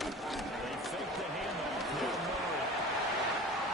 They fake the handoff. Now Murray.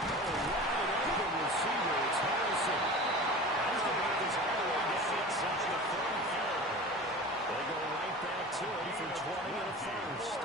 Oh, wide open receiver. It's Harrison. As the ball is all the way down inside the 34. They go right back to him for 20 and a first.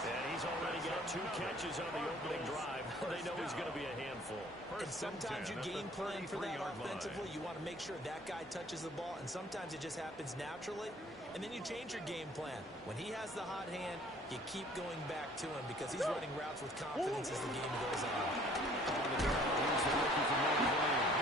And he's already got 2 catches on the opening drive. They know he's going to be a handful. And sometimes you game plan for that offensively. You want to make sure that guy touches the ball, and sometimes it just happens naturally. And then you change your game plan. When he has the hot hand, you keep going back to him because he's running routes with confidence as the game goes on. On the ground, here's the rookie from Notre Dame.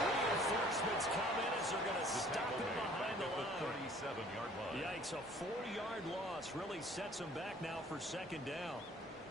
Reinforcements come in as they're going to stop him behind the line. 37-yard line. Yikes, a 4-yard loss really sets him back now for second down.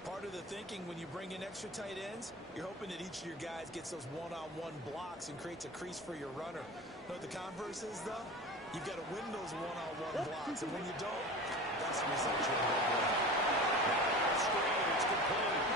Part of the thinking when you bring in extra tight ends, you're hoping that each of your guys gets those one-on-one blocks and creates a crease for your runner. But the converse is, though, you've got to win those one-on-one blocks. And when you don't, that's the result you're going to get. Screen, it's complete.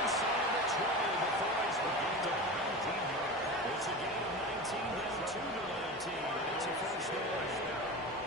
Inside the 20 before he's brought down. 19 yards. It's a gain of 19 down to the 19. It's a first down.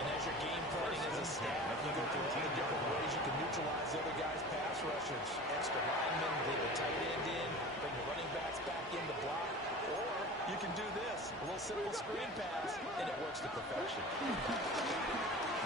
And as your game planning as a staff, you go through all the different ways you can neutralize the other guys' pass rushers. Extra linemen, leave a tight end in, bring the running backs back in to block. Or you can do this, a little simple screen pass, and it works to perfection.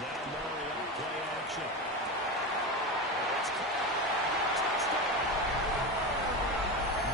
Now Murray on play action.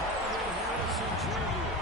Marvin Harrison Jr.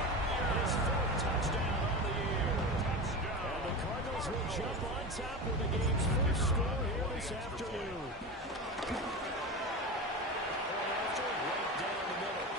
His 4th touchdown on the year. And the Cardinals will jump on top with the game's first score here this afternoon. Right down the middle.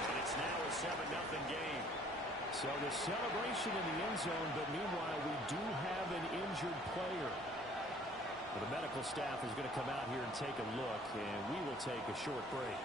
And it's now a 7-0 game. So the celebration in the end zone, but meanwhile we do have an injured player. Well, the medical staff is going to come out here and take a look, and we will take a short break.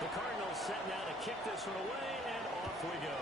The Cardinals set now to kick this one away, and off we go.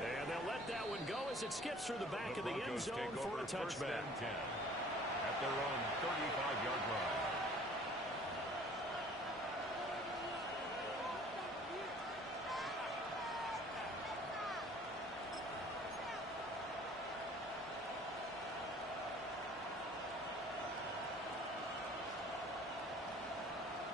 And they'll let that one go as it skips through the back of the end zone for a touchback. At their own 35-yard line.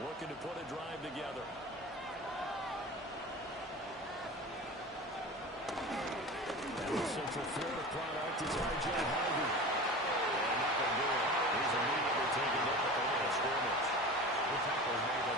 Looking to put a drive together. Central Florida product is R.J. Harvey. And not going to do it. He's immediately taken up at the line of scrimmage. The tackle made a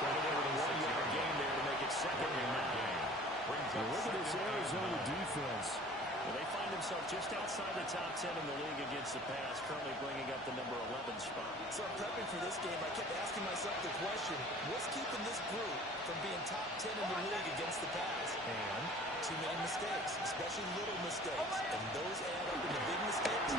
1-yard gain there to make it second and 9. Look at this Arizona defense. Well, they find themselves just outside the top 10 in the league against the pass, currently bringing up the number 11 spot. So prepping for this game, I kept asking myself the question, what's keeping this group from being top 10 in the league against the pass? And too many mistakes, especially little mistakes. And those add up into big mistakes.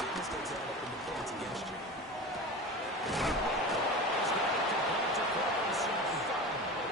Big mistakes add up into points against you.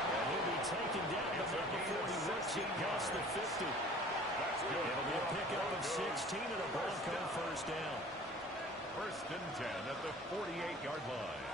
And he'll be taken down, but not before he works it past the 50. It'll be a pickup of 16 and a Bronco first down. 1st and 10 at the 48-yard line.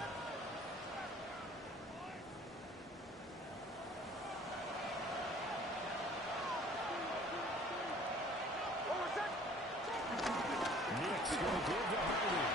Nick's going to give to Harvey.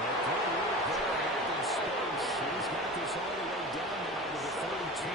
And good work there in space. He's got this all the way down now to the 42.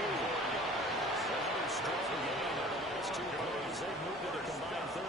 Another strong gain on the last 2 plays. They've moved it a combined 33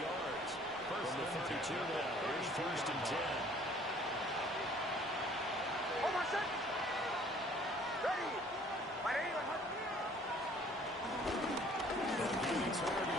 yards. From the 32 now. Here's 1st and 10. It's Harvey.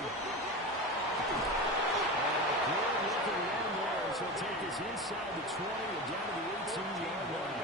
Good looking run there as he'll take us inside the 20 and down to the 18-yard line.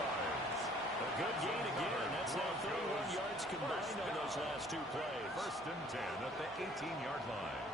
A good gain again. That's now 31 yards combined on those last 2 plays. 1st and 10 at the 18-yard line.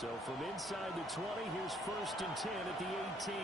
So from inside the 20, here's 1st and 10 at the 18.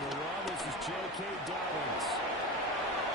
The run, this is J.K. Dobbins.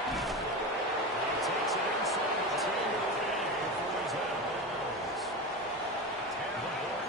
He takes it inside the 10 to the 8 before he's out of bounds.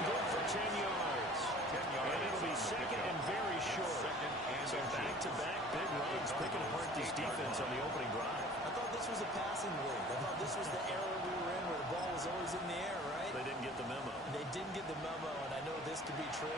Good for 10 yards. And it'll be second and very short. So back-to-back big runs picking apart this defense on the opening drive. I thought this was a passing league. I thought this was the era we were in where the ball was always in the air, right? They didn't get the memo. They didn't get the memo, and I know this to be true.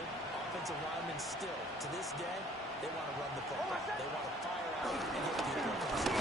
Offensive linemen still, to this day, they want to run the football. They want to fire out and hit people across the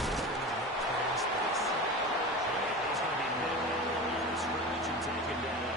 space. There's going to be mid-line scrimmage and taken down.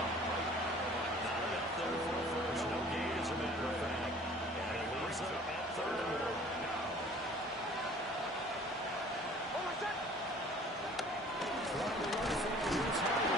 Not enough there for a first. No gain, as a matter of fact. And it leaves them at 3rd and 1. Trying to run for Bruce Harvey.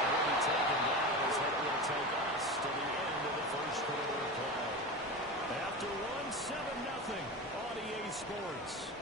Will be taken down as that will take us to the end of the first quarter of play. After 7-0 on EA Sports.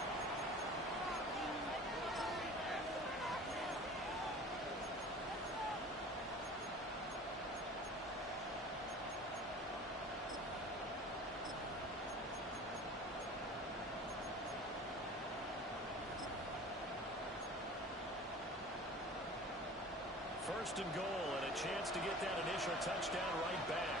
First and goal, and a chance to get that initial touchdown right back.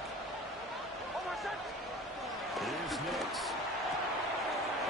Here's Nix.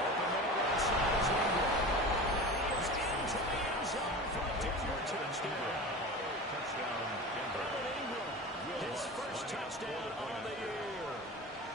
Open middle right side is Ingram. He is into the end zone for a Denver touchdown. Touchdown, Denver. Ingram, his first touchdown on the year.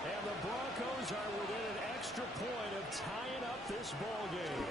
And the Broncos are within an extra point of tying up this ball game.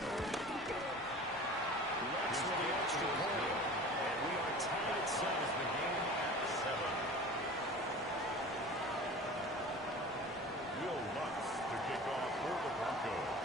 Lutz with the extra point. And we are tied at 7. The game at 7. Will Lutz to kick off for the Broncos.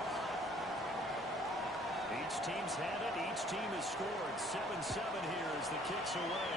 Each team's had it. Each team has scored. 7-7 here as the kick's away.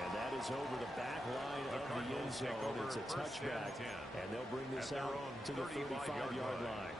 And that is over the back line of the end zone. It's a touchback. And they'll bring this out to the 35-yard line.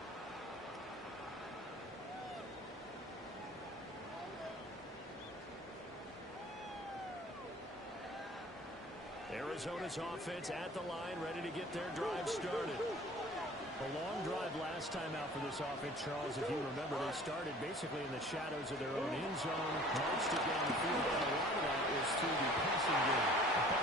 Arizona's offense at the line, ready to get their drive started. A long drive last time out for this offense, Charles. If you remember, they started basically in the shadows of their own end zone, marched it down the field, and a lot of that was through the passing game.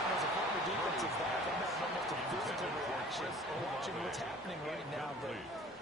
As a former defensive back, I'm not almost a physical reaction watching what's happening right now. But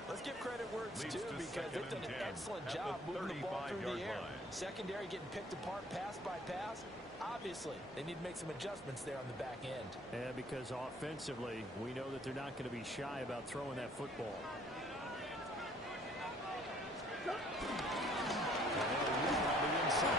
let's give credit where it's due because they've done an excellent job moving the ball through the air. Secondary getting picked apart pass by pass. Obviously, they need to make some adjustments there on the back end. Yeah, because offensively, we know that they're not going to be shy about throwing that football. And they'll run on the inside.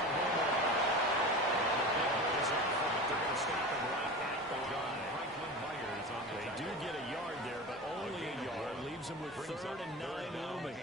They do get a yard there, but only a yard. Leaves them with 3rd and 9 looming.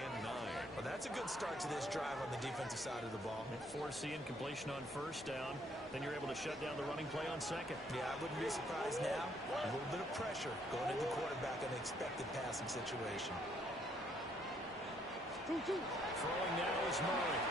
Well, that's a good start to this drive on the defensive side of the ball. Forcing completion on 1st down. Then you're able to shut down the running play on 2nd. Yeah, I wouldn't be surprised now. A little bit of pressure going into the quarterback in an expected passing situation. Throwing now is Murray.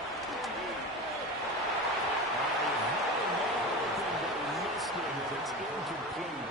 It's incomplete.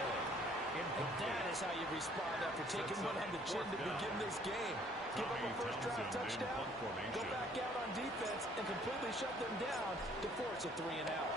And that is how you respond after taking one on the chin to begin this game. Give up a first drive touchdown, go back out on defense, and completely shut them down to force a 3-and-out.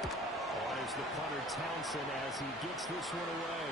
There's the punter Townsend as he gets this one away.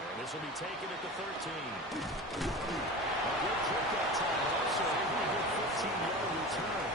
And this will be taken at the 13. A good trick that time. Also a good 15-yard return.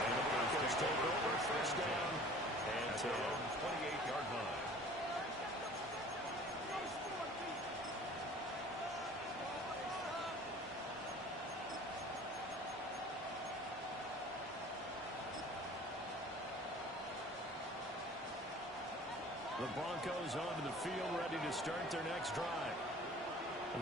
And the Broncos take over 1st down and 10. 28-yard line. The Broncos onto the field, ready to start their next drive.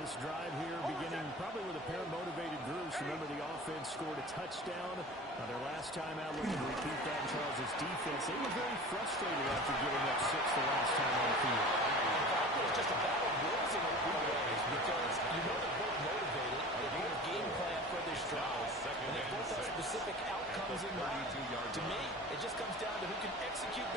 This drive here beginning probably with a pair of motivated groups. Remember, the offense scored a touchdown. Their last time out, looking to repeat that in Charles' defense. They were very frustrated after giving up 6 the last time on the field. It was just a battle of wills in a lot of ways because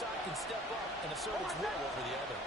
side can step up and assert its will over the other.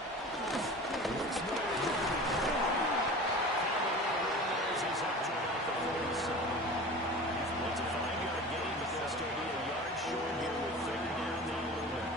It's a 5-yard gain, but they'll still be a yard short here with third down now and one.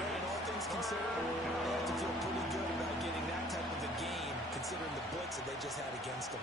Man, all things considered, they have to feel pretty good about getting that type of a game, considering the blitz that they just had against them.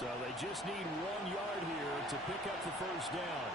So they just need 1 yard here to pick up the first down.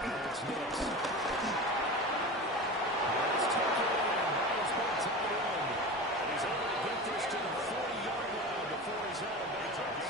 And it's Nix. It's taken in by his big tight end. And he's able to get this to the 40-yard line before he's out of bounds.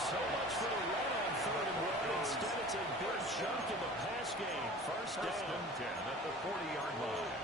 So much for the run on third and one. Instead, it's a big chunk in the pass game. First down. 10 at the 40-yard line.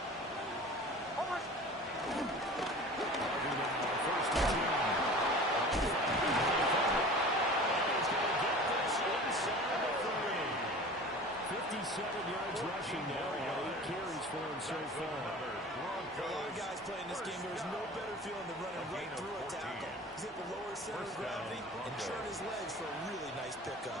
So far. A lot of guys playing this game, there's no better feeling than running right through a tackle. He's at the lower center of gravity and turn his legs for a really nice pickup.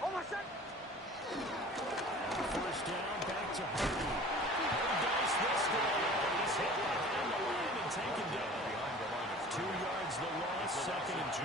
First down, back to Hardy. Dice this guy. He's hit behind the line and taken down. 2 yards the loss, second and 12.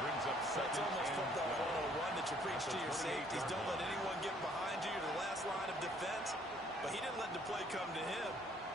Brings up That's almost football 101 that you preach to your safeties. Don't let anyone get behind you to the last line of defense. But he didn't let the play come to him.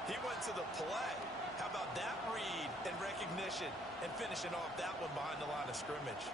He went to the play. How about that read and recognition and finishing off that one behind the line of scrimmage?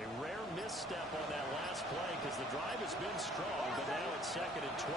A rare misstep on that last play because the drive has been strong, but now it's second and 12.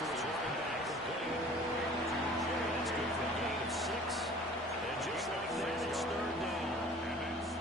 To his running back complete. That's good for a gain of 6. And just like that, it's third down.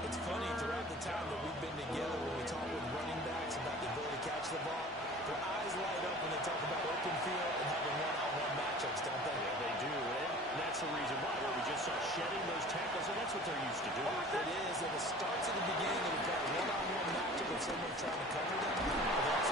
It's funny, throughout the time that we've been together, when we talk with running backs about the ability to catch the ball, their eyes light up when they talk about open field and having one-on-one matchups, don't they? Yeah, they do. And that's the reason why. We just saw shedding those tackles, and that's what they're used to doing. It is, and it starts at the beginning of the kind of one-on-one matchup with someone trying to cover them. But that's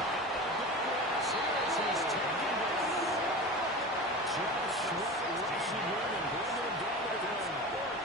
he's taking it. Just rushing in and bringing him down to the ground.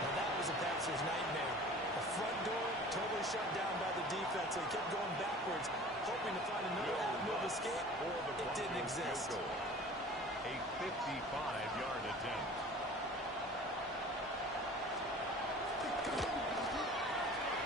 Now that was a passer's nightmare. The front door totally shut down by the defense. They kept going backwards, hoping to find another avenue of escape. It didn't exist. A 55-yard attempt.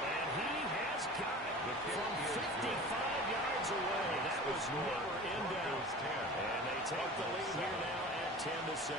And he has got it from 55 yards away. That was never in doubt. And they take the lead here now at 10-7.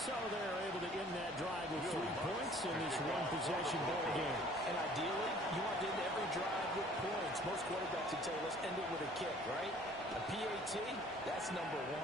So they're able to end that drive with 3 points in this one-possession ball game. And ideally, you want to end every drive with points. Most quarterbacks would tell you, let's end it with a kick, right? A PAT, that's number 1.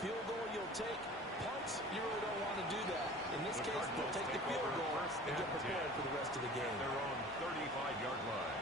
Field goal you'll take. Punts, you really don't want to do that. In this case, they'll take the field goal and get prepared for the rest of the game. Their own 35-yard line.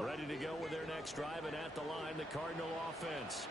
Ready to go with their next drive, and at the line, the Cardinal offense.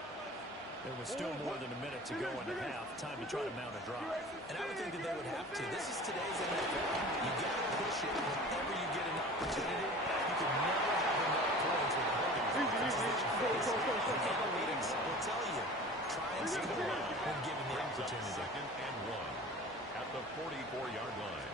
There was still more than a minute to go in the half. Time to try to mount a drive. And I would think that they would have to. This is today's NFL. You got to push it whenever you get an opportunity. You can never have enough points with the holding offenses that you face. And analytics will tell you, try and score when given the opportunity. Second and 1 at the 44-yard line.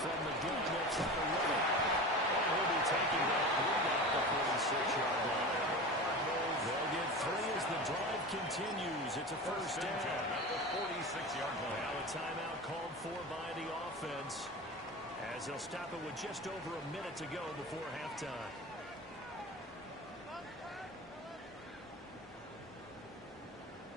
From the gun, they'll try to run it. He'll be taking that lead out the 46-yard line. They'll get 3 as the drive continues. It's a first down. At the 46-yard line. Now a timeout called for by the offense. As they'll stop it with just over a minute to go before halftime.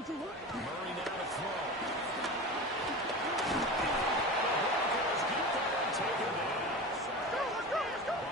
Murray now to throw.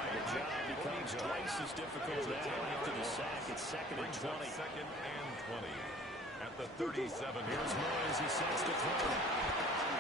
The job becomes twice as difficult now after the sack. It's 2nd and 20. 2nd and 20 at the 37. Here's Murray as he sets to throw.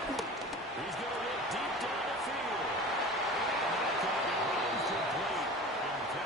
He's going to look deep down the field. Incomplete.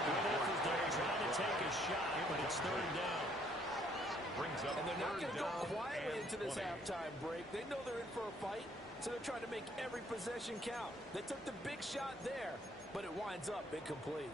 Good effort there trying to take a shot, but it's 3rd down. Brings up And they're not going to go down quietly and into this 20. halftime break. They know they're in for a fight, so they're trying to make every possession count. They took the big shot there, but it winds up incomplete.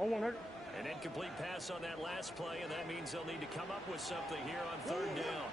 An incomplete pass on that last play, and that means they'll need to come up with something here on 3rd down.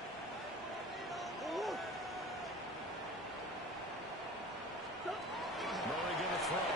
Murray going to throw.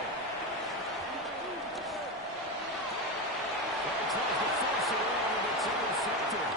He tries to force it around, and it's intercepted.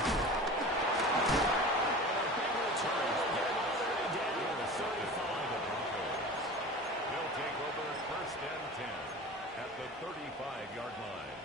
And a big return will get him all the way down to the 35. They'll take over 1st and 10 at the 35-yard line.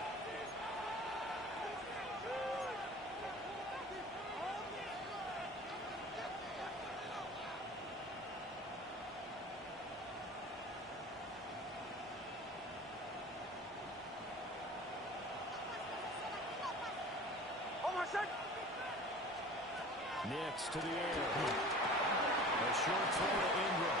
Nix to the air. A short throw to Ingram.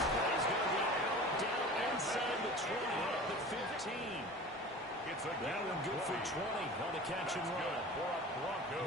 He's going to be out down inside the 20 at the 15. That one good for 20 on the catch and run.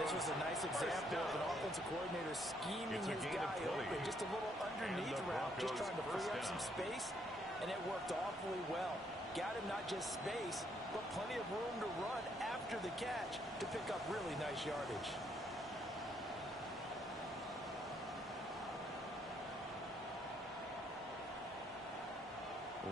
This was a nice example of an offensive coordinator scheming his guy open. Just a little underneath route, just trying to free up some space, and it worked awfully well. Got him not just space, but plenty of room to run after the catch to pick up really nice yardage.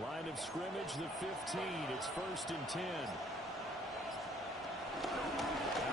Line of scrimmage, the 15. It's 1st and 10. Out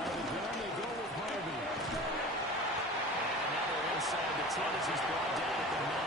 of the gun, they go with Harvey. And now they're inside the 10 as he's brought down at the 9.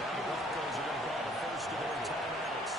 Now the Broncos are going to call the first of their timeouts.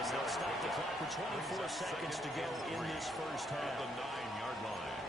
As they'll stop the clock with 24 seconds to go in this first half. The 9-yard line.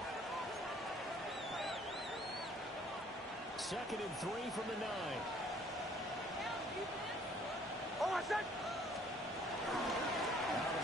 2nd and 3 from the 9. Out of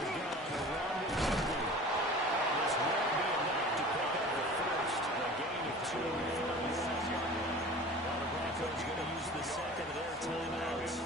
the gun, around the Harvey. This will be enough to pick up the first. A gain of 2. While the Broncos are going to use the 2nd of their timeouts.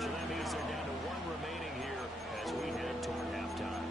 So that means they're down to 1 remaining here as we head toward halftime.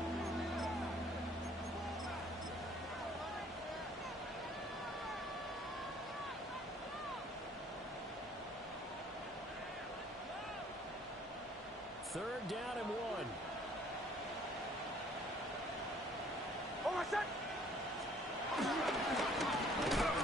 Third down and 1.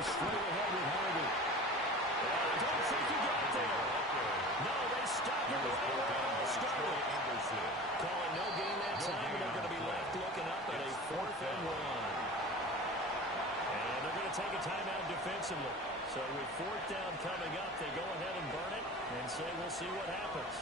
Straight ahead with Harvey. I don't think he got there. No, they stopped him right where it all started. Calling no gain that time, and they're going to be left looking up at a 4th and 1. And they're going to take a timeout defensively. So with 4th down coming up, they go ahead and burn it and say we'll see what happens.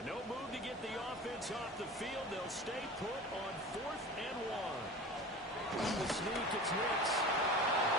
And no move to get the offense off the field. They'll stay put on 4th and 1. The sneak, it's Nix.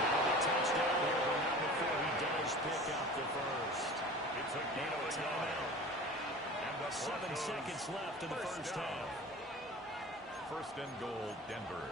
And a touchdown here, but not before he does pick up the first. It's a timeout. 7 seconds left in the first half. 1st and goal, Denver.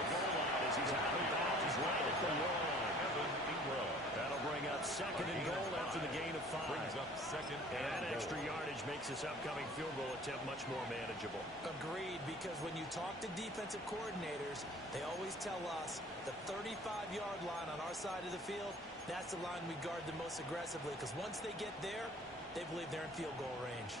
second and goal after the gain of 5. Brings up second And and extra goal. yardage makes this upcoming field goal attempt much more manageable. Agreed, because when you talk to defensive coordinators, they always tell us the 35-yard line on our side of the field, that's the line we guard the most aggressively, because once they get there, they believe they're in field goal range.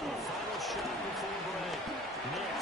Final shot before break. Nix.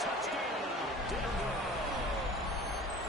Touchdown. Denver.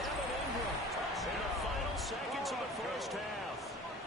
Evan Ingram. In the final seconds of the first half.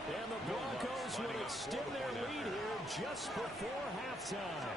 And the Broncos will extend their lead here just before halftime.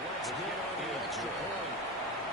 Let's get on the extra point.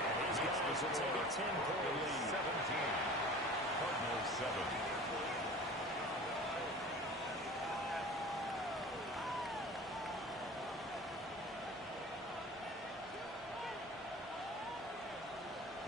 And these guys will take a 10-point lead. 17. Cardinals 7.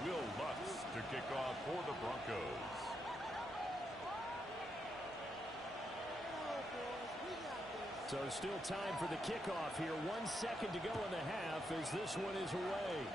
Will Lutz to kick off for the Broncos. So still time for the kickoff here. 1 second to go in the half as this one is away.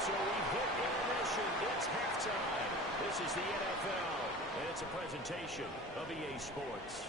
So we've hit intermission. It's halftime. This is the NFL, and it's a presentation of EA Sports.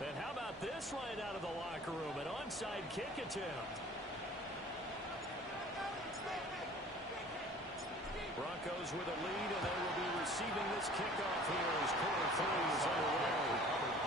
And how about this line out of the locker room? An onside kick attempt. Broncos with a lead, and they will be receiving this kickoff here as quarter 3 is underway.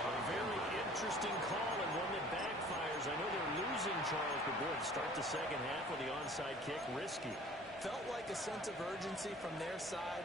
A very interesting call and one that backfires. I know they're losing, Charles, but boy, to start the second half with the onside kick, risky. Felt like a sense of urgency from their side,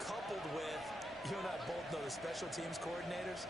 coupled with, you and I both know the special teams coordinators,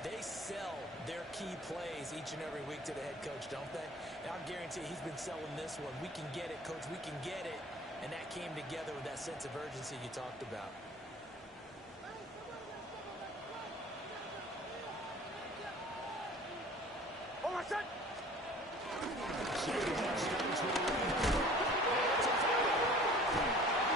they sell their key plays each and every week to the head coach, don't they? And I guarantee he's been selling this one. We can get it, coach. We can get it. And that came together with that sense of urgency you talked about.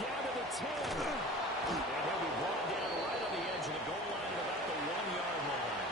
Down to the 10. And he'll be brought down right on the edge of the goal line at about the 1-yard line.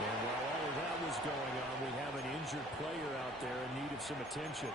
And while all of that was going on, we have an injured player out there in need of some attention.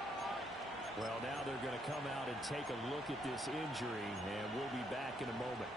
Well, now they're going to come out and take a look at this injury, and we'll be back in a moment.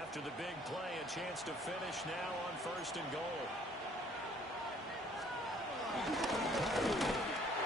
After the big play, a chance to finish now on 1st and goal.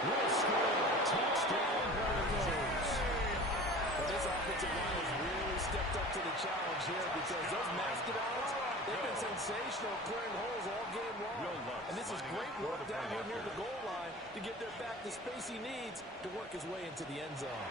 Will score. Touchdown, Broncos. Well, this offensive line has really stepped up to the challenge here because those Mastodons, they've been sensational clearing holes all game long. And this is great work down here near the goal line to get their back the space he needs to work his way into the end zone.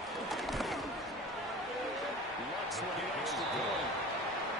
Lutz with the extra point.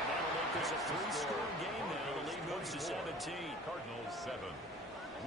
That'll make this a 3-score game now. The lead moves to 17. Cardinals 7.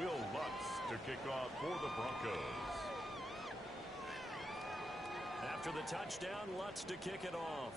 Will Lutz to kick off for the Broncos. After the touchdown, Lutz to kick it off.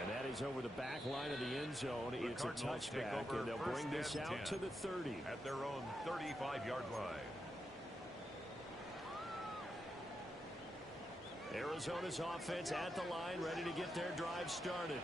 And that is over the back line of the end zone. It's a touchback, and they'll bring this out to the 30. At their own 35-yard line. Arizona's offense at the line, ready to get their drive started.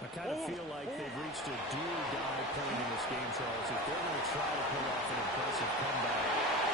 I kind of feel like they've reached a do-or-die point in this game, Charles. If they're going to try to pull off an impressive comeback,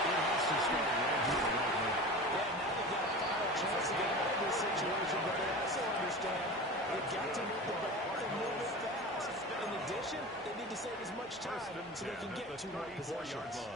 it has to start right here, right now. Yeah, now they've got a final chance to get out of this situation, but they also understand they've got to move the ball and move it fast. In addition, they need to save as much time so they can get 2 more possessions.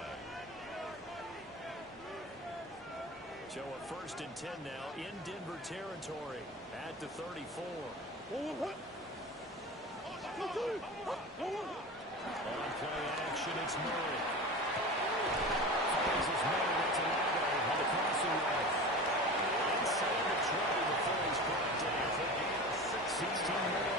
So a 1st and 10 now in Denver territory at the 34. On play action, it's Murray. Finds his man, Watanabe, on the crossing route. Inside the 20.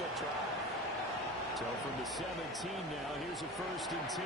good drive. So from the 17 now, here's a 1st and 10.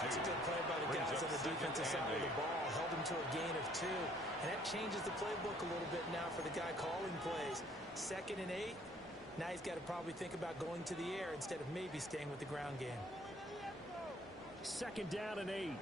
That's a good play by the guys on the defensive side of the ball. Held him to a gain of 2. And that changes the playbook a little bit now for the guy calling plays. 2nd and 8. Now he's got to probably think about going to the air instead of maybe staying with the ground game. 2nd down and 8.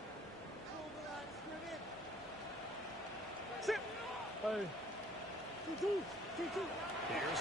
Here's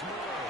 Murray.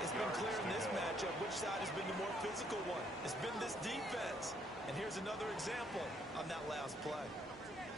It's been clear in this matchup which side has been the more physical one. It's been this defense. And here's another example on that last play.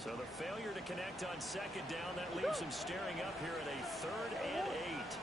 So the failure to connect on 2nd down, that leaves him staring up here at a 3rd and 8.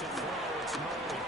To throw, it's Murray.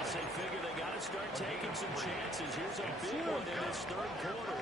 As they figure they got to start taking some chances. Here's a big one in this 3rd quarter.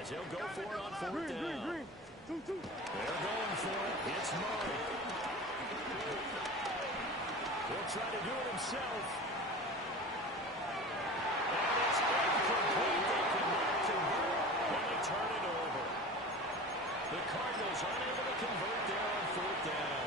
As he'll go for it on 4th down. They're going for it. It's Murray. He'll try to do it himself. And it's incomplete. They cannot convert when they turn it over. The Cardinals unable to convert there on 4th down.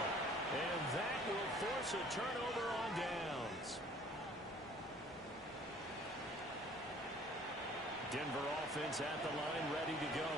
And that will force a turnover on downs. Denver offense at the line, ready to go.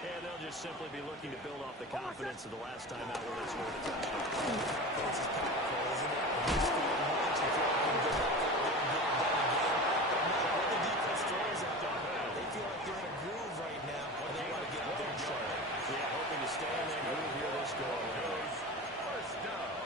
And they'll just simply be looking to build off the confidence of the last time out where they scored a touchdown. Offense is powerful, isn't it? When you score once, you feel like you can get back out there and get it done again. No matter what the defense throws at them, they feel like they're in a groove right now, and they want to get out there and show it. Yeah, hoping to stay in that groove here this go.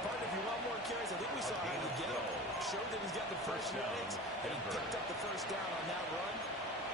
Partner, if you want more carries, I think we saw how he get him. Showed that he's got the first yards, and he picked up the 1st down on that run.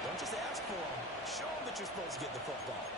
Don't just ask for him. Show him that you're supposed to get the football.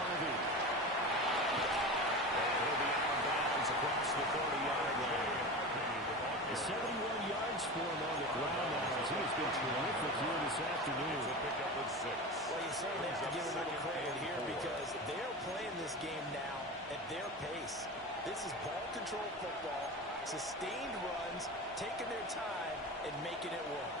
Sustained runs, taking their time, and making it work.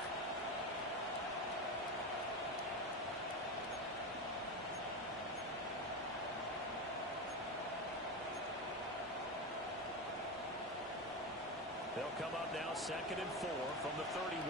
They'll come up now 2nd and 4 from the 31.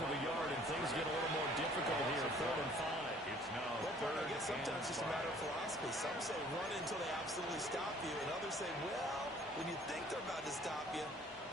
Of a yard, and things get a little more difficult here. 3rd and 5. It's now I guess sometimes it's just a matter of philosophy. Some say run until they absolutely stop you, and others say, well, when you think they're about to stop you,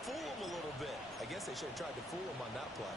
fool them a little bit. I guess they should have tried to fool them on that play.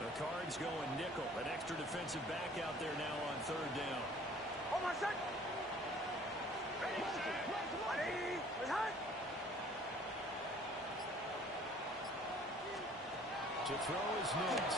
The Cards going nickel. An extra defensive back out there now on 3rd down. Oh, my son! Ready, ready, to throw is Nix.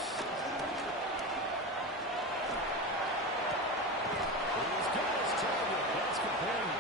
He's got his target. That's complete.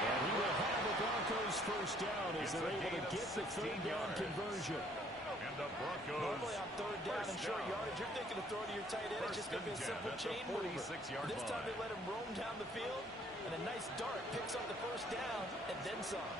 And he will have the Broncos 1st down as they're able to get the 3rd down conversion. And the Broncos. Normally on 3rd down and short yardage, you're thinking of throw to your tight end. It's just going to be a simple chain mover. This time they let him roam down the field, and a nice dart picks up the 1st down and then some.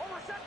Oh, my son!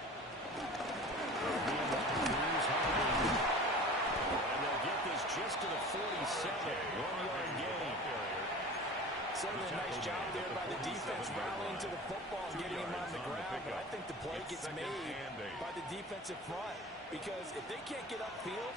Just to the 47, 1-yard gain. Certainly a nice job there by the defense rallying to the football and getting him on the ground, but I think the play gets made by the defensive front because if they can't get upfield,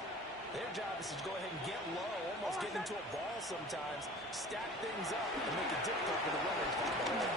their job is to go ahead and get low, almost get into a ball sometimes, stack things up and make it difficult for the runners down the road.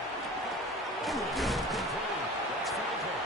That's Franklin.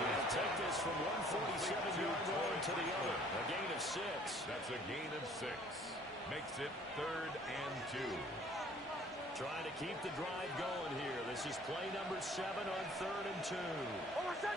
They'll take this from one 47-yard line to the other. A gain of 6. That's a gain of 6. Makes it 3rd and 2. Trying to keep the drive going here. This is play number 7 on 3rd and 2. Over set.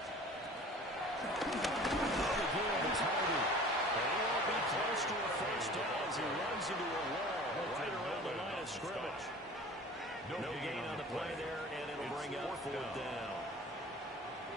Again, it's Hardy. And he won't be close to a first down as he runs into a wall right around the line of scrimmage. No gain on the play there, and it'll bring up 4th down.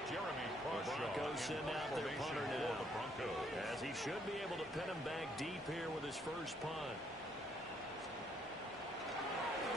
Jeremy The Crawshaw Broncos send out their punter for now, the Broncos. as he should be able to pin him back deep here with his first punt.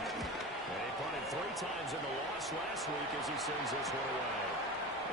And he punted 3 times in the loss last week as he sends this one away.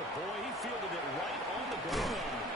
But boy, he fielded it right on the ground.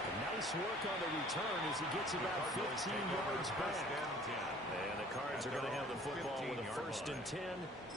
A nice work on the return as he gets about 15 yards back. And the Cards are going to have the football with a 1st and 10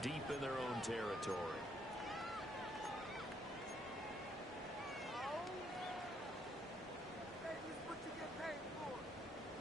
deep in their own territory.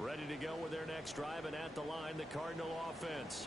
Ready to go with their next drive, and at the line, the Cardinal offense.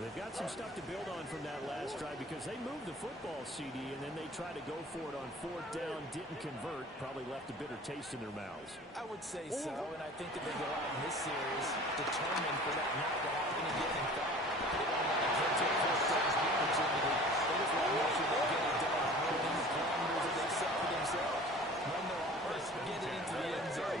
They've got some stuff to build on from that last drive because they moved the football, CD, and then they tried to go for it on 4th down, didn't convert, probably left a bitter taste in their mouths. I would say so, and I think that they go out in this series determined for that not to happen again. In fact, they don't want to take first downs the opportunity. They just want to make sure they get it done within the parameters that they've set for themselves. Run their offense, get it into the end zone.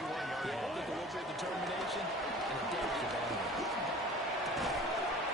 Yeah, I think a little bit of determination and a dash of value.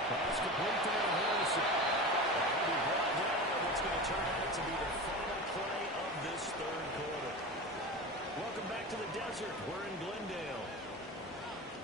Pass complete there to Harrison. And he brought down what's going to turn out to be the final play of this 3rd quarter. Welcome back to the desert. We're in Glendale.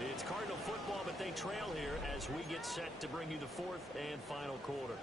It's Cardinal football, but they trail here as we get set to bring you the 4th and final quarter.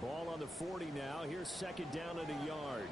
Ball on the 40 now. Here's 2nd down and a yard.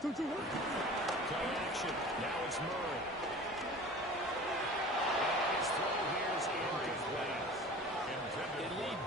Play action. Now it's Murray. And his throw here is incomplete. Intended lead.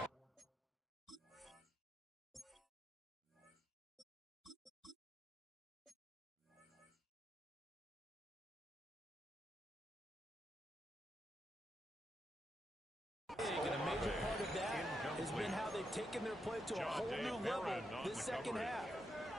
And a major part of that has been how they've taken their play to a whole new level this second half.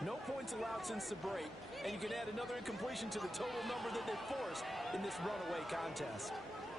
No points allowed since the break, and you can add another incompletion to the total number that they forced in this runaway contest.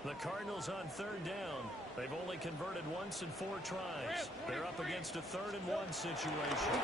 The Cardinals on 3rd down. They've only converted once in 4 tries. They're up against a 3rd and 1 situation.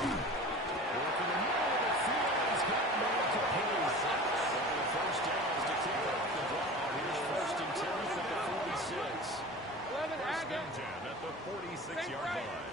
Working the middle of the field. He's got man complete. The first down is to kick off the drive. Here's 1st and 10 at the 46. 1st and 10 at the 46-yard line.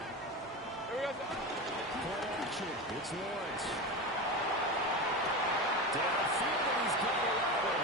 Play action. It's Lawrence. Downfield, and he's got 11.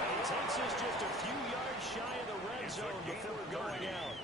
And he takes us just a few yards shy of the red zone before going out.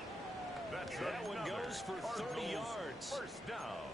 That one goes for 30 yards. 1st down.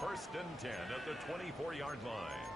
1st and 10 at the 24-yard line.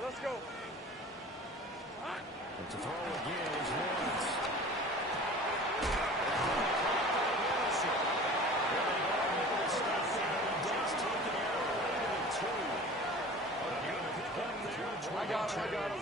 Let's go. And to throw again is Lawrence. I got him.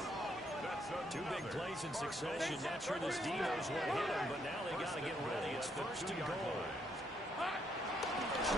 Two big plays in succession. Not sure this D knows what hit him, but now they got to get ready. It's 1st and goal. He's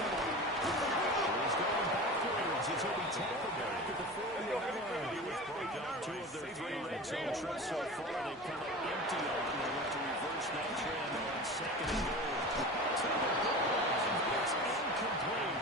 going backwards. It's going to be Tampa back at the 4-yard line. Two of their 3 red zone trips so far, they've come up empty on. They want to reverse that trend on 2nd and goal. It's incomplete.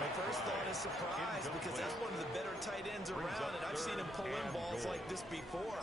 My first thought is surprise because that's one of the better tight ends around, and I've seen him pull in balls like this before.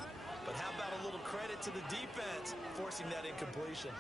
But how about a little credit to the defense forcing that incompletion?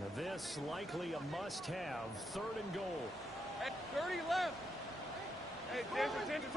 Now this likely a must-have. 3rd and goal. Hey, 30 left. Hey, there's attention.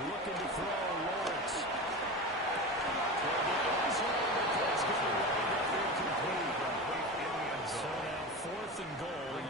Looking to throw, Lawrence. So now 4th and goal.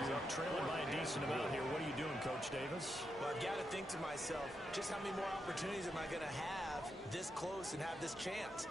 You're trailing by a decent amount here. What are you doing, Coach Davis? Well, I've got to think to myself, just how many more opportunities am I going to have this close and have this chance?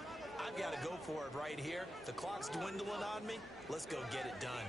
I've got to go for it right here. The clock's dwindling on me. Let's go get it done.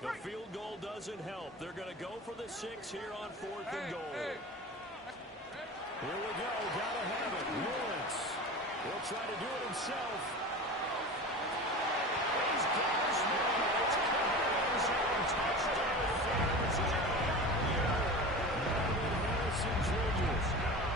The field goal doesn't help. They're going to go for the 6 here on 4th and goal. Here we go. Got to have it. Lawrence will try to do it himself. He's got his man. It's Harrison. Touchdown. Harrison Jr.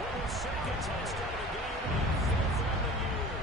with his 2nd touchdown of the game and 5th on the year.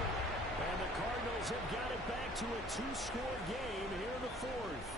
And the Cardinals have got it back to a 2-score game here in the 4th.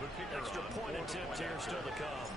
Extra point attempt here still to come.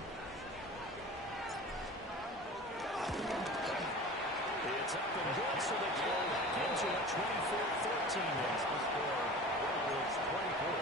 It's up and good, so they call back into a 24-14. That's the score. Eagles 24,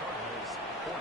Cardinals 14.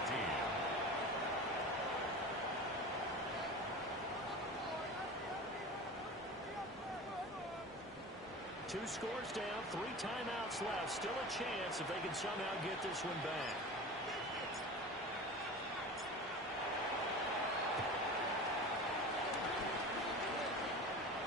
Two scores down, 3 timeouts left. Still a chance if they can somehow get this one back.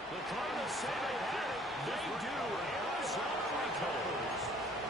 The Cardinals say they have it. They do. Arizona recovers.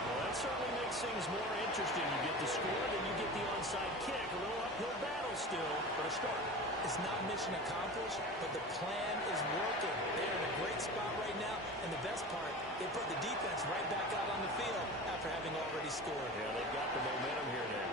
Well, that certainly makes things more interesting. You get the score, then you get the onside kick. A little uphill battle still, but a start. It's not mission accomplished, but the plan is working. They're in a great spot right now, and the best part, they put the defense right back out on the field after having already scored. Yeah, they've got the momentum here now.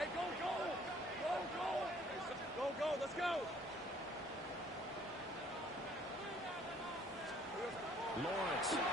Hey, go, go! Go, go! Go, go, let's go! Lawrence. From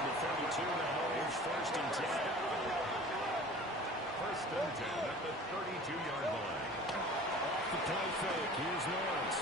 the 32 now, here's 1st and 10. 1st and 10 at the 32-yard line. Off the play fake, here's Lawrence.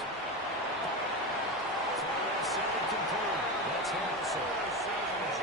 Throw that 7 complete. That's Harrison.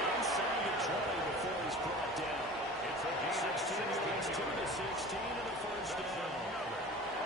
Inside the 20 before he's brought down. It's a game 16 yards to the 16 and a 1st down.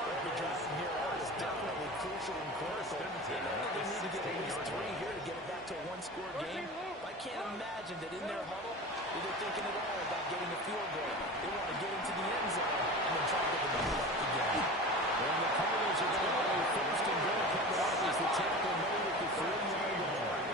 The drive from here out is definitely crucial and critical. They know that they need to get at least 3 here to get it back to a 1-score game. I can't imagine that in their huddle, they're thinking at all about getting a field goal. They want to get into the end zone and then try to get the ball back again. And the Cardinals are going to have a 1st and goal coming up as the tackle made at the 40-yard line.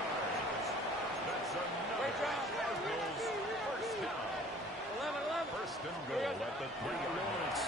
That's another Cardinals 1st down. 11. 1st and goal at the 3-yard line. Lawrence.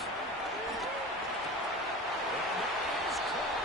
And that is caught.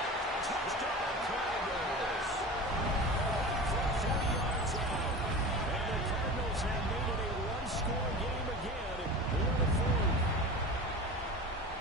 Touchdown Cardinals. From 40 yards out. And the Cardinals have made it a 1-score game again here in the 4th.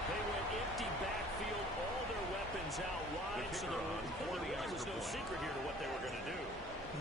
They went empty backfield, all their weapons out wide, so there really was no secret here to what they were going to do.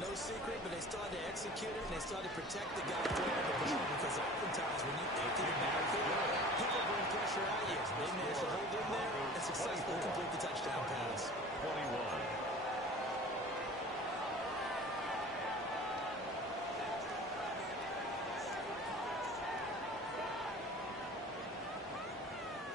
No secret, but they still had to execute it, and they still had to protect the guy throwing the ball, because oftentimes when you empty the backfield, people bring pressure at you. They managed to hold in there and successfully complete the touchdown pass. 21.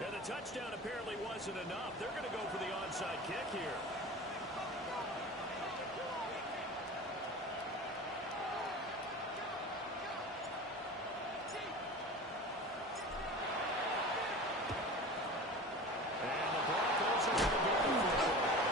And the touchdown apparently wasn't enough. They're going to go for the onside kick here. And the Broncos are going to get the football.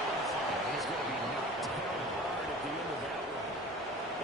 He's going to be knocked down hard at the end of that one.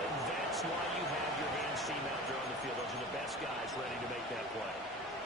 And that's why you have your hands team out there on the field. Those are the best guys ready to make that play.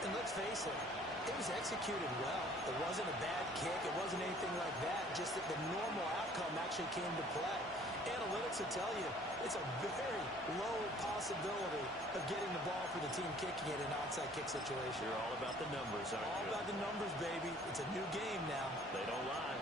And let's face it, it was executed well. It wasn't a bad kick. It wasn't anything like that. Just that the normal outcome actually came to play. Analytics will tell you it's a very low possibility of getting the ball for the team kicking it in an onside kick situation. You're all about the numbers, aren't you? All about the numbers, baby. It's a new game now. They don't lie.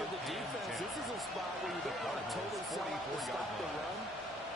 for the defense, this is a spot where you don't want to totally sell out to stop the run,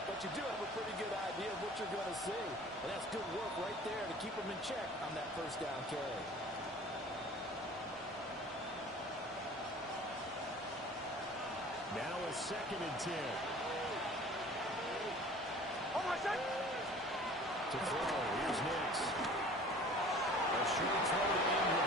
but you do have a pretty good idea of what you're going to see. And that's good work right there to keep them in check on that first down carry. Now a 2nd and 10. To throw, here's Nix. A short throw to Ingram.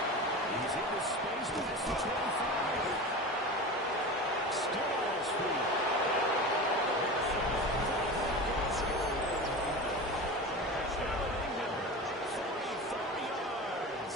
He's into space past the 25. Still on his feet. Touchdown, Ingram. 44 yards.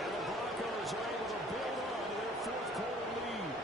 And the Broncos are able to build on to their 4th quarter lead.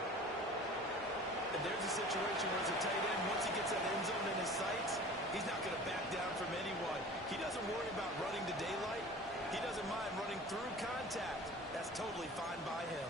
And there's a situation where it's a tight end. Once he gets that end zone in his sights, he's not going to back down from anyone. He doesn't worry about running to daylight. He doesn't mind running through contact. That's totally fine by him.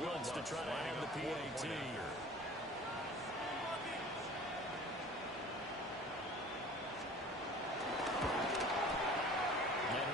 Wants to try to have the PAT. And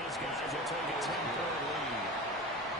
his guys will take a 10-point lead.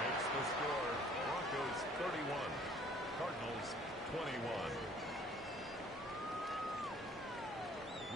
Makes the score Broncos 31, Cardinals 21.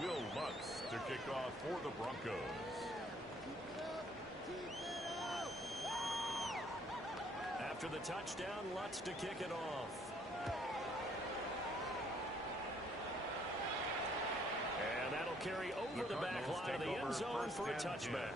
Will Lutz to kick off for the Broncos. After the touchdown, Lutz to kick it off. And that'll carry over the back line of the end zone for a touchback.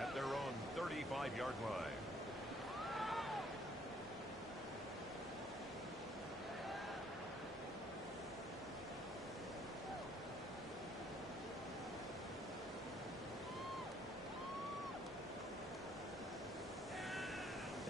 At their own 35-yard line.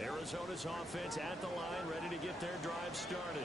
Arizona's offense at the line, ready to get their drive started.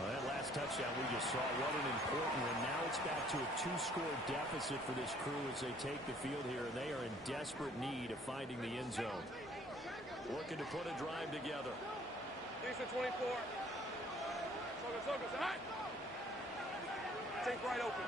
Well, that last touchdown we just saw, what an important one. Now it's back to a 2-score deficit for this crew as they take the field here, and they are in desperate need of finding the end zone. Looking to put a drive together. Decent 24. Focus, high. Take right open.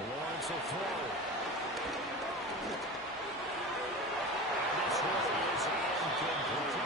Lawrence will throw. This one is incomplete.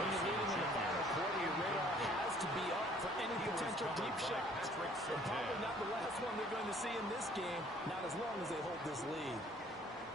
When you're leading in the final quarter, your radar has to be up for any potential deep shots. And probably not the last one they're going to see in this game, not as long as they hold this lead.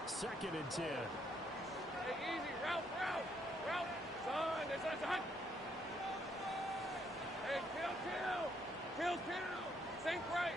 2nd and 10. Hey, easy. Route. Son, it's on. Hey, kill. Think right.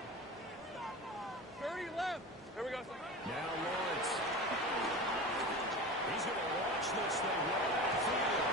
30 left. Here we go, son. Now Lawrence. He's going to launch this thing right outfield.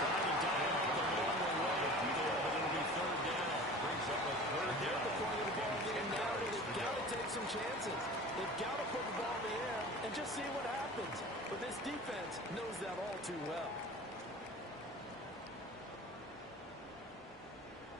Trying to dial up the long way there, but it'll be 3rd down. Brings up a 3rd They're at the down. point of the ball game now where they've got to take some chances. They've got to put the ball in the air and just see what happens. But this defense knows that all too well.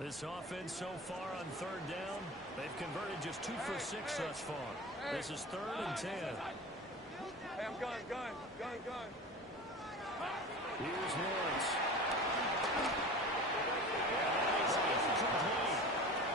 This offense so far on 3rd down, they've converted just 2 for 6 thus far. This is 3rd and 10. Hey, I'm gun. Here's Lawrence.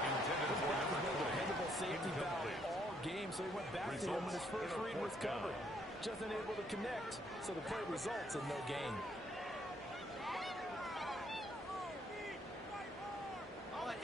Intended for number 20. Dependable safety valve Incomplete. all game, so he went back to him when his first Results in a read was 4th down. covered. Just unable to connect, so the play results in no gain.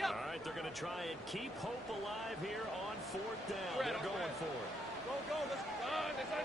All right, they're going to try and keep hope alive here on 4th down. They're going for it. Go. Let's run. It's on.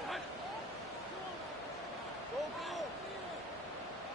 Go.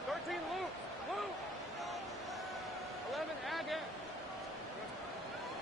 13, Luke. 11, Agate.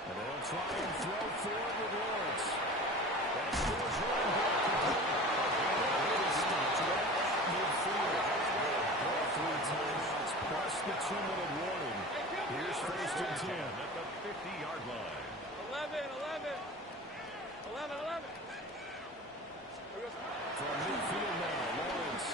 And they'll try and throw forward with Lawrence. That scores run back complete. Stopped right at midfield. 3 timeouts plus the 2-minute warning. Here's 1st and 10. At the 50-yard line. 11. From midfield now, Lawrence.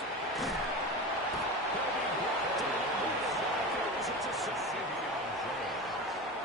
It's a sack.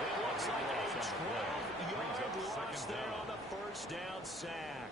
It looks like a 12-yard loss there on the 1st down sack.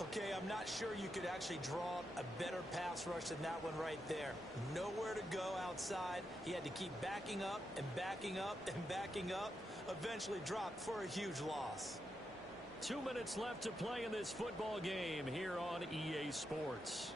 Okay, I'm not sure you could actually draw up a better pass rush than that one right there. Nowhere to go outside. He had to keep backing up and backing up and backing up. Eventually dropped for a huge loss. 2 minutes left to play in this football game here on EA Sports.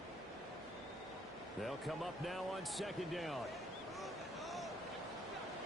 They'll come up now on 2nd down.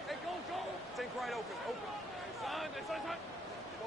Hey, go, go. Think right open, open. Son.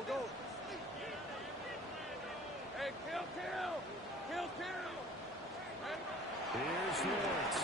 Go. Hey, kill. Hey. Here's Lawrence.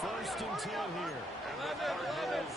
First and 10 here. And the Cardinals,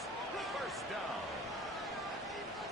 first down.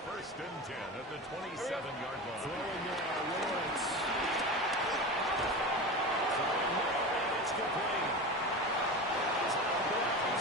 First and 10 at the 27-yard line. Throwing now, Lawrence. It's complete.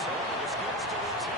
So this gets to the 10.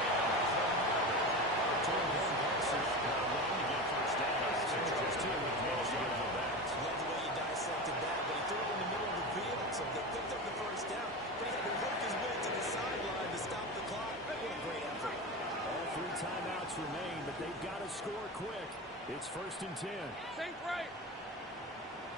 Love the way you dissected that, but he threw it in the middle of the field, so they picked up the first down. But he had to work his way to the sideline to stop the clock. What a great effort. All 3 timeouts remain, but they've got to score quick. It's first and 10. Think right.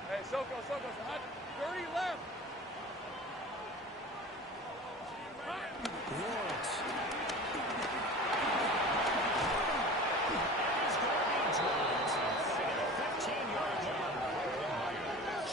Hey, Soko. 30 left. Lawrence.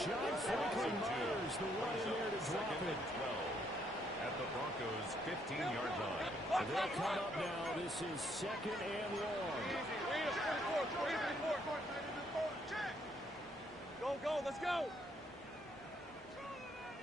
John Franklin Myers, the one in there to drop it. At the Broncos' 15-yard line. They'll come up now. This is 2nd and long. Read it, 44. Go, let's go.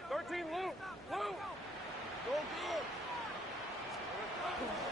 13, Luke. Go.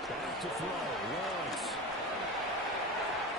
Back to throw. Lawrence.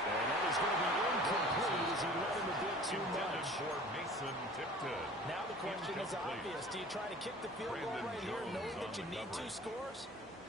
And that is going to be incomplete as he let him a bit too much. For Mason Tipton. Now the question is obvious. Do you try to kick the field goal right here knowing that you need 2 scores?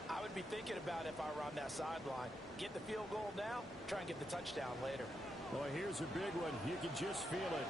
I would be thinking about if I were on that sideline. Get the field goal now, try and get the touchdown later. Boy, here's a big one. You can just feel it.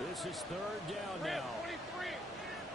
This is 3rd down now. 23.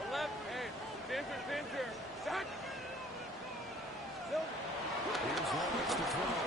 11. Hey, Dinger. Sack. Here's Lawrence to throw.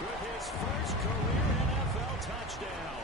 With his first career NFL touchdown.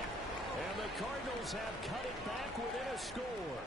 And the Cardinals have cut it back within a score.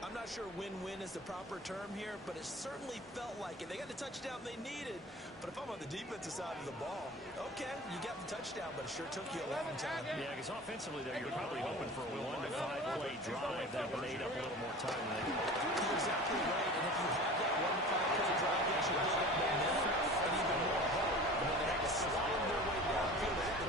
I'm not sure win-win is the proper term here, but it certainly felt like it. They got the touchdown they needed, but if I'm on the defensive side of the ball, okay, you got the touchdown, but it sure took you a long time. Yeah, because offensively, though, you're probably hoping for a 1 to 5 play drive that would eat up a little more time than they did. You're exactly right, and if you have that 1 to 5 play drive, you actually build up momentum and even more hope. And when they had to slide their way downfield to hit the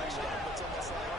touchdown, but it's almost like,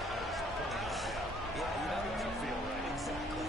yeah, you know, it doesn't feel right. Exactly.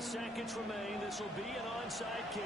Seconds remain. This will be an onside kick.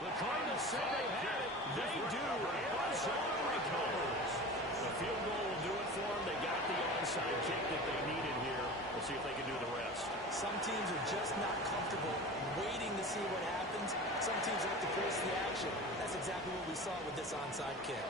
The Cardinals say they have it. They do. Arizona recovers. The field goal will do it for them. They got the onside kick that they needed here. We'll see if they can do the rest. Some teams are just not comfortable waiting to see what happens. Some teams like to force the action. That's exactly what we saw with this onside kick.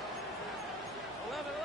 11. He's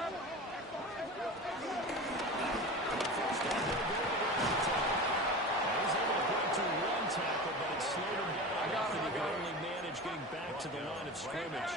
able to break to 1 tackle, but it slowed him down enough that he could only manage getting back to the line of scrimmage.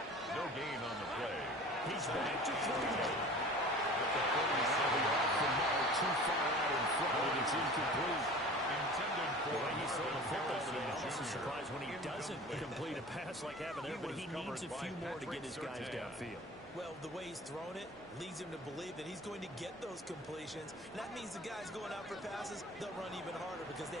No gain on the play. He's back to throw. But the 37 off the mark, too far out in front, and it's incomplete. Intended for The way he's throwing the football today, I'm also Jr. surprised when he doesn't complete a pass like having there, but he needs a few more to get his guys downfield. Well, the way he's thrown it leads him to believe that he's going to get those completions. And that means the guys going out for passes, they'll run even harder because they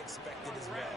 expect it as well.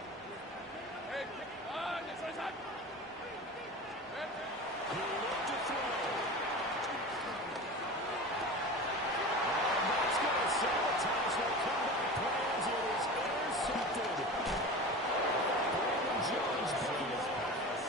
Hey, this is hot. He looked to throw. That's going to sabotage their comeback plans. It is intercepted. Brandon Jones plays pass.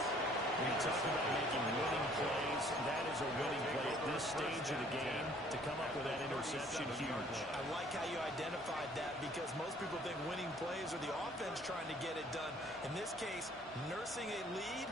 When you talk about making winning plays, that is a winning play at this stage of the game. To come up with that interception, huge. I like how you identified that because most people think winning plays are the offense trying to get it done. In this case, nursing a lead,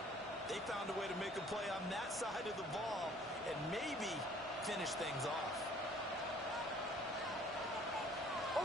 they found a way to make a play on that side of the ball and maybe finish things off. Two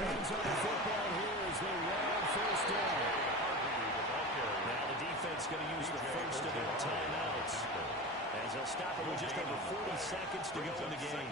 hands on the football here as they run first down. Now the defense going to use the first of their timeouts as they'll stop it with just over 40 seconds to go in the game.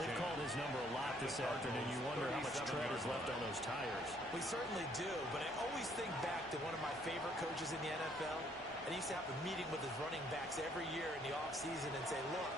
They've called his number a lot this afternoon. You wonder how much tread is left on those tires. We certainly do, but I always think back to one of my favorite coaches in the NFL. And he used to have a meeting with his running backs every year in the offseason and say, look,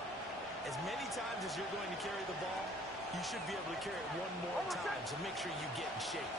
as many times as you're going to carry the ball, you should be able to carry it one more time, so make sure you get in shape.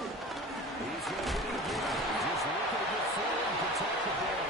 He's going to get it again. Just looking to get forward and protect the ball.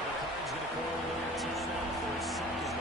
The Cards going to call a timeout for a second.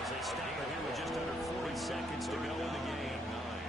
As they stop it here with just under 40 seconds to go in the game.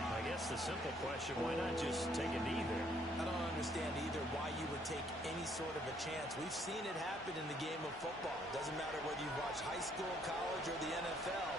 I guess the simple question, why not just take a knee there? I don't understand either why you would take any sort of a chance. We've seen it happen in the game of football. Doesn't matter whether you watch high school, college, or the NFL.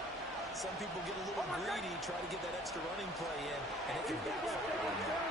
Some people get a little greedy, try to get that extra running play in, and it can backfire on them.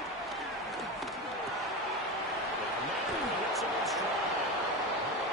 Gets on stride.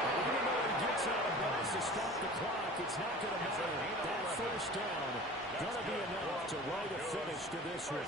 And even though he gets out of bounds to stop the clock, it's not going to matter. That first down going to be enough to write a finish to this one.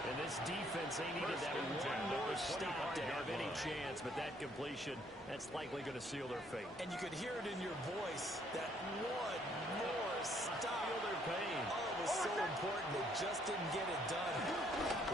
And this defense, they needed that one more stop to have any chance, but that completion, that's likely going to seal their fate. And you could hear it in your voice, that one more stop. Feel their pain. Oh, it was so important. It just didn't get it done.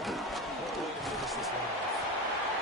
Wow, what a way to finish this one off.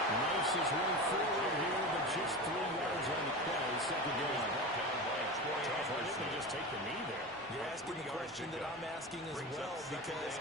Nice his way forward here, but just 3 yards on the play. Second down. Tough, why didn't they just take the knee there? You're asking the question that I'm asking as well, because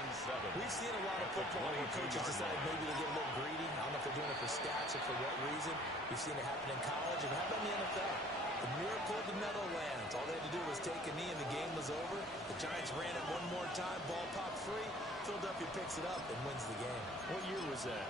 we've seen a lot of football where coaches decide maybe to get a little greedy. I don't know if they're doing it for stats or for what reason. We've seen it happen in college, and how about in the NFL? The miracle of the Meadowlands. All they had to do was take a knee and the game was over. The Giants ran it one more time, ball popped free. Philadelphia picks it up and wins the game. What year was that?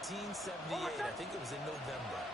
1978. I think it was in November.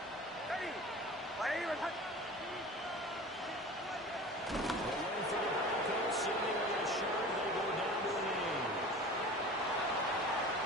Away for the Broncos, seemingly assured they go down to a knee.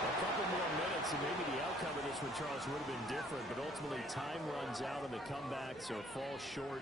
A couple more minutes and maybe the outcome of this one, Charles, would have been different, but ultimately time runs out on the comeback, so it falls short,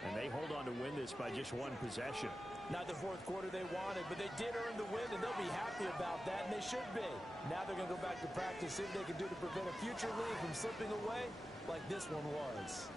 and they hold on to win this by just one possession. Not the fourth quarter they wanted, but they did earn the win, and they'll be happy about that, and they should be. Now they're going to go back to practice, see what they can do to prevent a future lead from slipping away like this one was.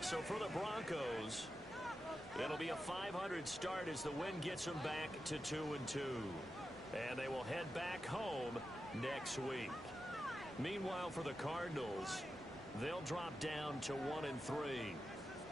So for the Broncos, it'll be a 500 start as the win gets them back to 2-2. And they will head back home next week. Meanwhile, for the Cardinals, they'll drop down to 1-3.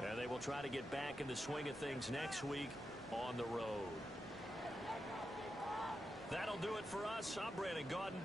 And they will try to get back in the swing of things next week on the road. That'll do it for us. I'm Brandon Gaudin.